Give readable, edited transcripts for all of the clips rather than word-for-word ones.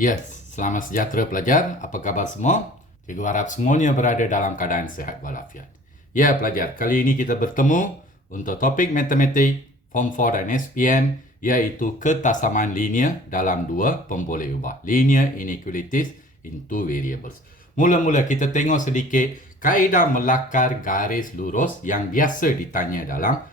Yes, selamat sejahtera pelajar. Apa khabar semua? Cikgu harap semuanya berada dalam keadaan sihat walafiat. Ya pelajar, kali ini kita bertemu untuk topik matematik Form 4 dan SPM, iaitu ketasamaan linear dalam dua pemboleh ubah. Linear inequalities in two variables. Mula-mula kita tengok sedikit kaedah melakar garis lurus yang biasa ditanya dalam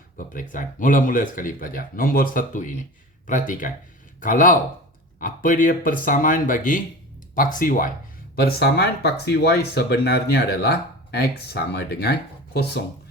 peperiksaan. Mula-mula sekali pelajar. Nombor 1 ini. Perhatikan. Kalau apa dia persamaan bagi paksi Y? Persamaan paksi Y sebenarnya adalah X sama dengan kosong.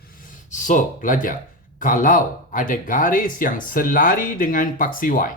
So, pelajar, kalau ada garis yang selari dengan paksi Y,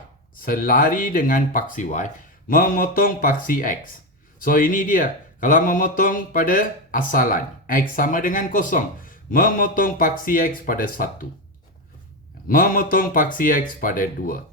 memotong paksi X. So, ini dia. Kalau memotong pada asalan, X sama dengan kosong. Memotong paksi X pada 1. Memotong paksi X pada 2.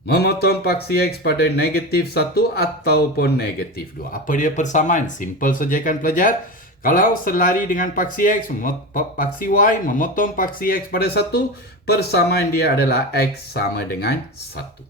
Memotong paksi X pada negatif 1 ataupun negatif 2. Apa dia persamaan? Simple saja kan pelajar. Kalau selari dengan paksi X, paksi Y memotong paksi X pada 1, persamaan dia adalah X sama dengan 1.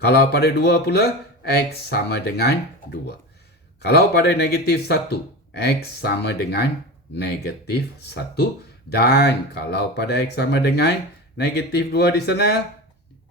Kalau pada 2 pula, X sama dengan 2. Kalau pada negatif 1, X sama dengan negatif 1. Dan kalau pada X sama dengan negatif 2 di sana,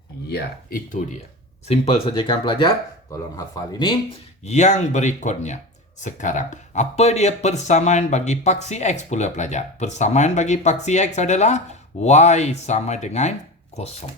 ya, itu dia. Simple saja kan pelajar? Tolong hafal ini. Yang berikutnya. Sekarang, apa dia persamaan bagi paksi X pula pelajar? Persamaan bagi paksi X adalah Y sama dengan kosong.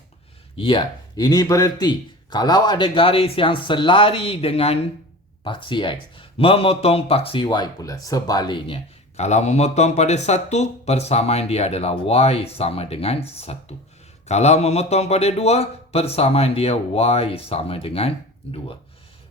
Ya, ini berarti kalau ada garis yang selari dengan paksi X, memotong paksi Y pula. Sebaliknya, kalau memotong pada 1, persamaan dia adalah Y sama dengan 1. Kalau memotong pada 2, persamaan dia Y sama dengan 2.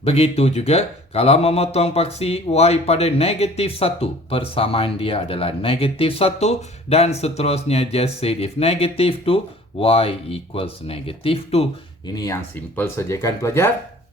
Begitu juga, kalau memotong paksi Y pada negatif 1, persamaan dia adalah negatif 1. Dan seterusnya, just say if negative 2, Y equals negatif 2. Ini yang simple saja kan pelajar?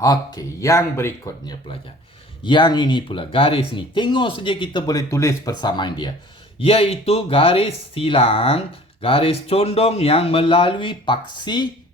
Okey, yang berikutnya pelajar. Yang ini pula, garis ni. Tengok saja kita boleh tulis persamaan dia. Iaitu garis silang, garis condong yang melalui paksi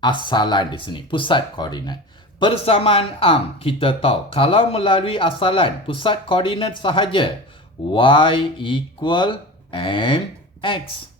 asalan di sini, pusat koordinat. Persamaan kita tahu, kalau melalui asalan, pusat koordinat sahaja, Y equal MX.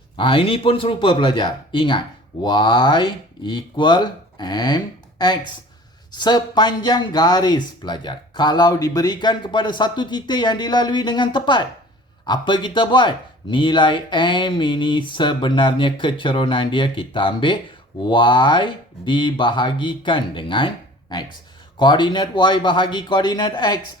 Ini pun serupa pelajar. Ingat, Y equal MX. Sepanjang garis pelajar, kalau diberikan kepada satu titik yang dilalui dengan tepat, apa kita buat? Nilai M ini sebenarnya keceronan dia, kita ambil Y dibahagikan dengan X. Koordinat Y bahagi koordinat X.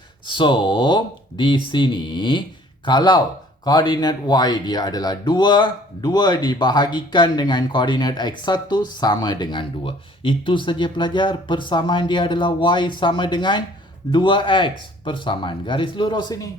So, di sini, kalau koordinat Y dia adalah 2, 2 dibahagikan dengan koordinat X1 sama dengan 2. Itu saja pelajar, persamaan dia adalah Y sama dengan 2X. Persamaan garis lurus ini.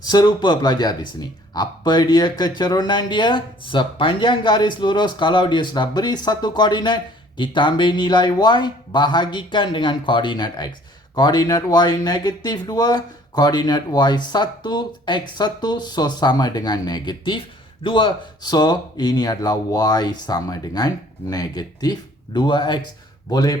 Serupa pelajar di sini. Apa dia keceronan dia? Sepanjang garis lurus, kalau dia sudah beri satu koordinat, kita ambil nilai Y, bahagikan dengan koordinat X. Koordinat Y negatif 2, koordinat Y1, X1, so sama dengan negatif 2. So, ini adalah Y sama dengan negatif 2X. Boleh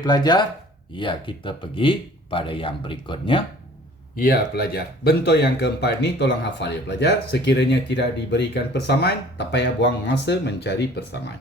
pelajar? Ya, kita pergi pada yang berikutnya. Ya pelajar, bentuk yang keempat ni tolong hafal ya pelajar. Sekiranya tidak diberikan persamaan, tak payah buang masa mencari persamaan.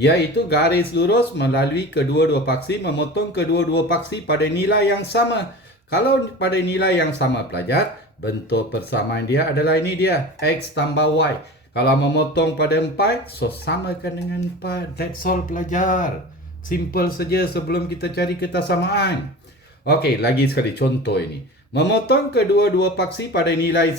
Iaitu garis lurus melalui kedua-dua paksi, memotong kedua-dua paksi pada nilai yang sama. Kalau pada nilai yang sama pelajar, bentuk persamaan dia adalah ini dia, X tambah Y. Kalau memotong pada 4, so samakan dengan 4. That's all pelajar. Simple saja sebelum kita cari ketasamaan. Okey, lagi sekali contoh ini. Memotong kedua-dua paksi pada nilai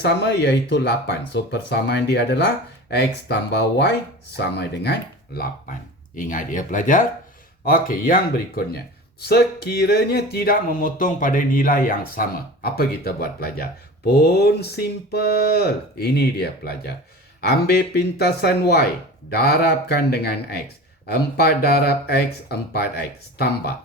sama iaitu 8. So, persamaan dia adalah X tambah Y sama dengan 8. Ingat ya pelajar? Okey, yang berikutnya. Sekiranya tidak memotong pada nilai yang sama, apa kita buat pelajar? Pun simple. Ini dia pelajar. Ambil pintasan Y, darabkan dengan X. 4 darab X, 4X. Tambah.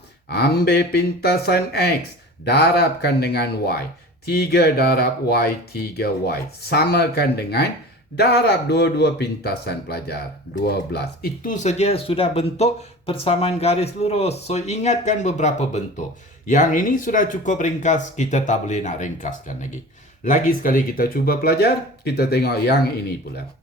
Ambil pintasan X, darabkan dengan Y. 3 darab Y, 3Y. Samakan dengan darab dua-dua pintasan pelajar, 12. Itu saja sudah bentuk persamaan garis lurus. So, ingatkan beberapa bentuk. Yang ini sudah cukup ringkas, kita tak boleh nak ringkaskan lagi. Lagi sekali kita cuba pelajar, kita tengok yang ini pula.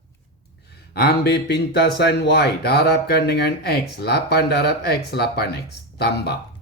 Ambil pintasan Y, darabkan dengan X, 8 darab X, 8X, tambah.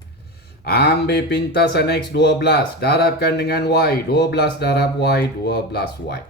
Ambil pintasan X 12, darabkan dengan Y, 12 darab Y, 12Y.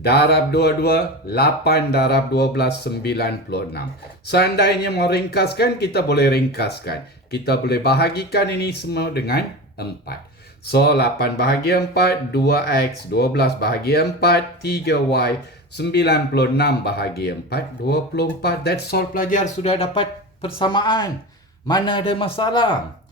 Darab 22, 8 darab 12, 96. Seandainya mau ringkaskan, kita boleh ringkaskan. Kita boleh bahagikan ini semua dengan 4. So, 8 bahagi 4, 2X, 12 bahagi 4, 3Y, 96 bahagi 4, 24. That's all pelajar, sudah dapat persamaan. Mana ada masalah?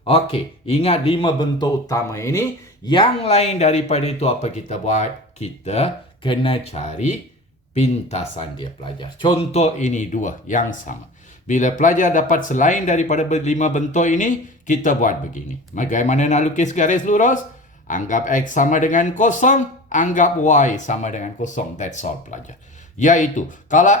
Okey, ingat 5 bentuk utama ini. Yang lain daripada itu apa kita buat? Kita kena cari pintasan dia pelajar. Contoh ini 2 yang sama. Bila pelajar dapat selain daripada 5 bentuk ini, kita buat begini. Bagaimana nak lukis garis lurus? Anggap X sama dengan 0, anggap Y sama dengan 0. That's all pelajar. Iaitu, kalau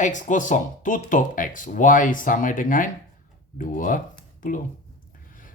X 0, tutup X. Y sama dengan 20.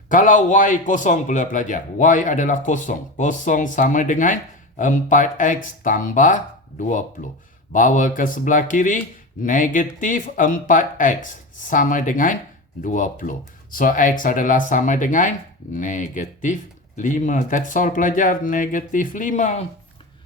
Kalau Y 0 pula pelajar. Y adalah 0. 0 sama dengan 4X tambah 20. Bawa ke sebelah kiri, negatif 4X sama dengan 20. So, X adalah sama dengan negatif 5. That's all pelajar, negatif 5.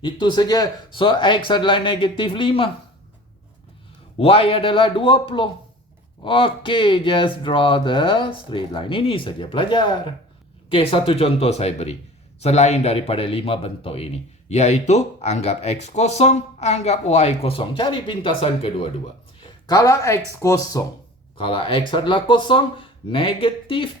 Itu saja. So, X adalah negatif 5. Y adalah 20. Okay, just draw the straight line. Ini saja pelajar. Okay, satu contoh saya beri. Selain daripada 5 bentuk ini. Iaitu, anggap X 0, anggap Y 0. Cari pintasan kedua-dua. Kalau X 0, kalau X adalah 0, negatif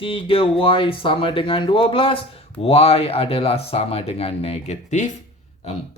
3Y sama dengan 12. Y adalah sama dengan negatif 4.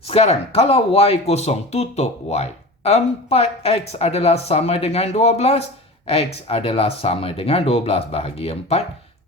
Sekarang, kalau Y 0, tutup Y. 4X adalah sama dengan 12. X adalah sama dengan 12 bahagi 4.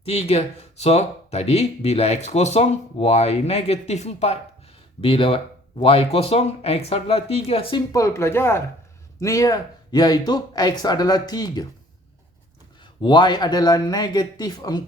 3. So, tadi bila X 0, Y negatif 4. Bila Y 0, X adalah 3. Simple pelajar. Ni ya. Iaitu X adalah 3. Y adalah negatif 4.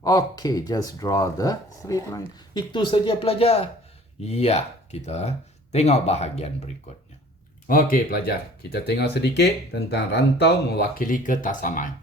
Okay, just draw the straight line. Itu saja pelajar. Ya, kita tengok bahagian berikutnya. Okey pelajar, kita tengok sedikit tentang rantau mewakili ketasamaan.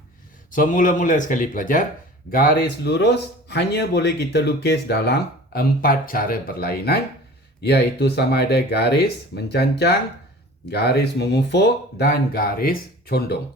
So, mula-mula sekali pelajar, garis lurus hanya boleh kita lukis dalam 4 cara berlainan, iaitu sama ada garis mencancang, garis mengufuk dan garis condong.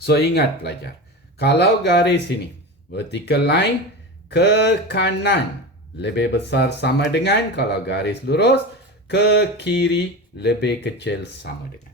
So, ingat pelajar, kalau garis ini, vertical line ke kanan lebih besar sama dengan kalau garis lurus, ke kiri lebih kecil sama dengan.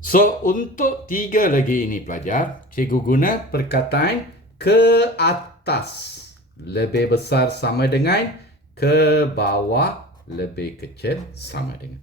So, untuk 3 lagi ini pelajar, cikgu guna perkataan ke atas lebih besar sama dengan, ke bawah lebih kecil sama dengan.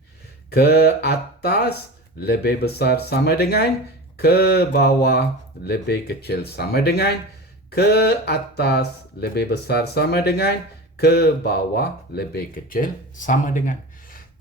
Ke atas lebih besar sama dengan, ke bawah lebih kecil sama dengan, ke atas lebih besar sama dengan, ke bawah lebih kecil sama dengan.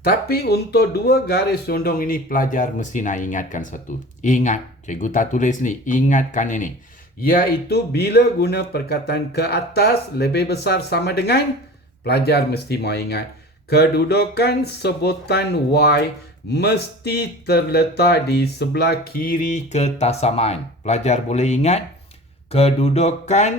Tapi untuk 2 garis condong ini pelajar mesti nak ingatkan satu. Ingat, cikgu tak tulis ni, ingatkan ini. Iaitu bila guna perkataan ke atas lebih besar sama dengan, pelajar mesti mau ingat, kedudukan sebutan Y mesti terletak di sebelah kiri ketasamaan. Pelajar boleh ingat, kedudukan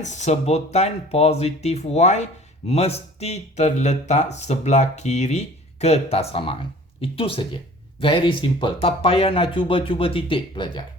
sebutan positif Y mesti terletak sebelah kiri ketasamaan. Itu saja. Very simple. Tak payah nak cuba-cuba titik pelajar.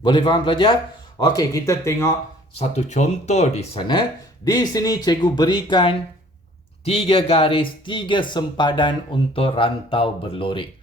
Boleh faham pelajar? Okey, kita tengok satu contoh di sana. Di sini cikgu berikan 3 garis, 3 sempadan untuk rantau berlorik.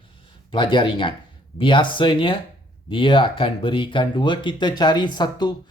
Pelajar ingat, biasanya dia akan berikan 2, kita cari 1.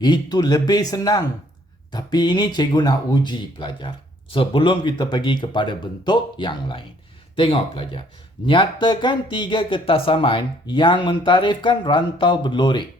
Itu lebih senang. Tapi ini cikgu nak uji pelajar. Sebelum kita pergi kepada bentuk yang lain. Tengok pelajar. Nyatakan 3 ketasamaan yang mentarifkan rantau berlorik.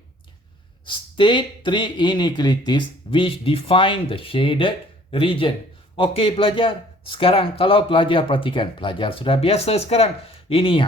State 3 inequalities which define the shaded region. Okey pelajar. Sekarang kalau pelajar perhatikan, pelajar sudah biasa sekarang. Ini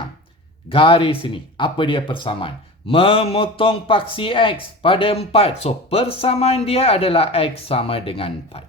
garis ini. Apa dia persamaan? Memotong paksi X pada 4. So, persamaan dia adalah X sama dengan 4.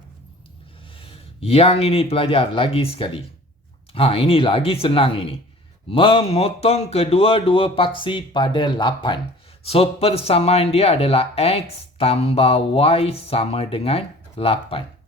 Yang ini pelajar lagi sekali. Ini lagi senang ini. Memotong kedua-dua paksi pada 8. So, persamaan dia adalah X tambah Y sama dengan 8.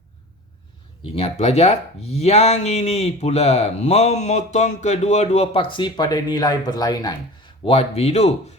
Ingat pelajar, yang ini pula memotong kedua-dua paksi pada nilai berlainan. What we do?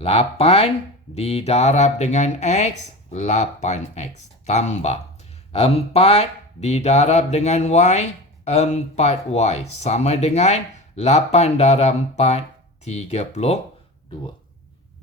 8 didarab dengan X, 8X. Tambah 4 didarab dengan Y, 4Y. Sama dengan 8 darab 4, 32.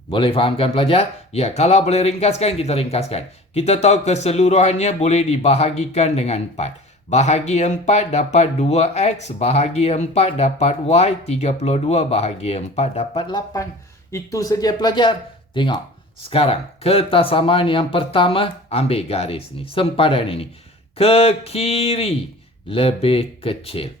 Boleh fahamkan pelajar? Ya, kalau boleh ringkaskan, kita ringkaskan. Kita tahu keseluruhannya boleh dibahagikan dengan 4. Bahagi 4 dapat 2X, bahagi 4 dapat Y, 32 bahagi 4 dapat 8. Itu saja pelajar. Tengok. Sekarang, kesamaan yang pertama, ambil garis ni, sempadan ini. Ke kiri lebih kecil.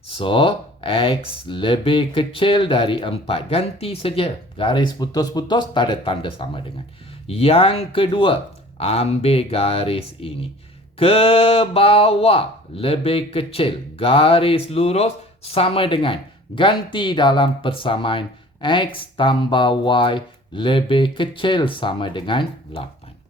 So, X lebih kecil dari 4. Ganti saja. Garis putus-putus, tak ada tanda sama dengan. Yang kedua, ambil garis ini. Ke bawah lebih kecil. Garis lurus sama dengan. Ganti dalam persamaan. X tambah Y lebih kecil sama dengan 8.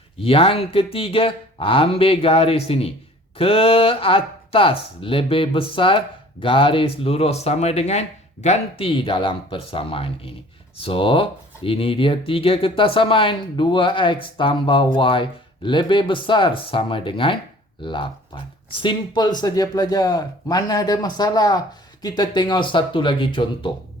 Yang ketiga, ambil garis ini. Ke atas lebih besar. Garis lurus sama dengan, ganti dalam persamaan ini. So, ini dia 3 kesamaan. 2X tambah Y lebih besar sama dengan 8. Simple saja pelajar. Mana ada masalah. Kita tengok satu lagi contoh.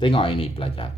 Tengok ini pelajar.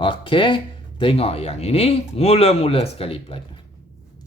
Okey. Tengok yang ini. Mula-mula sekali pelajar.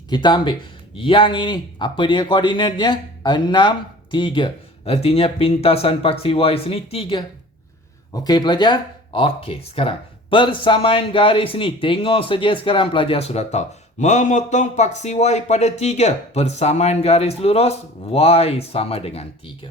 Kita ambil. Yang ini. Apa dia koordinatnya? 6, 3. Artinya pintasan paksi Y sini 3. Okey pelajar? Okey, sekarang persamaan garis ni. Tengok saja sekarang pelajar sudah tahu. Memotong paksi Y pada 3. Persamaan garis lurus, Y sama dengan 3.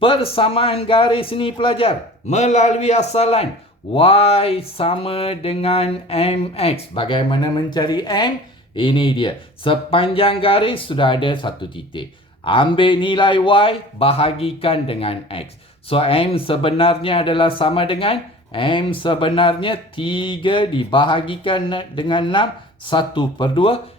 Persamaan garis ni pelajar. Melalui asalan, Y sama dengan MX. Bagaimana mencari M? Ini dia. Sepanjang garis sudah ada satu titik. Ambil nilai Y, bahagikan dengan X. So, M sebenarnya adalah sama dengan, M sebenarnya 3 dibahagikan dengan 6, 1/2.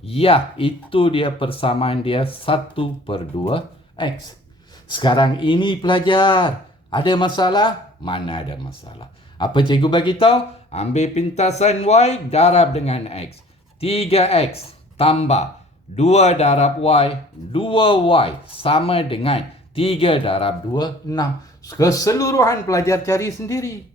Ya, itu dia persamaan dia 1/2 X. Sekarang ini pelajar. Ada masalah? Mana ada masalah. Apa cikgu bagi tahu? Ambil pintasan Y, darab dengan X. 3X tambah 2 darab Y, 2Y sama dengan 3 darab 2, 6. Keseluruhan pelajar cari sendiri.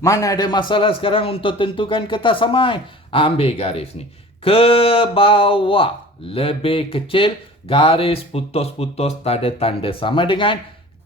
Mana ada masalah sekarang untuk tentukan kesamaan. Ambil garis ni. Ke bawah lebih kecil. Garis putus-putus tak ada tanda sama dengan.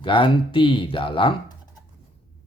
Ganti dalam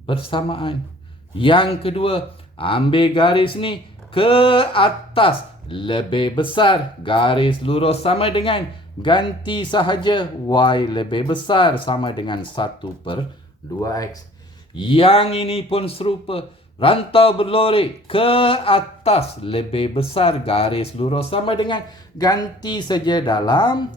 persamaan. Yang kedua, ambil garis ni. Ke atas lebih besar. Garis lurus sama dengan. Ganti sahaja. Y lebih besar sama dengan 1/2X. Yang ini pun serupa. Rantau berlori ke atas lebih besar. Garis lurus sama dengan. Ganti saja dalam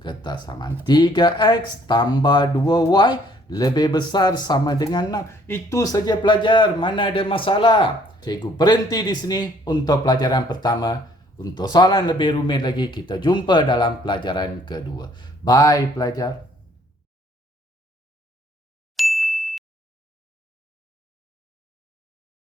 kesamaan. 3X tambah 2Y lebih besar sama dengan 6. Itu saja pelajar. Mana ada masalah. Cikgu berhenti di sini untuk pelajaran pertama. Untuk soalan lebih rumit lagi, kita jumpa dalam pelajaran kedua. Bye pelajar.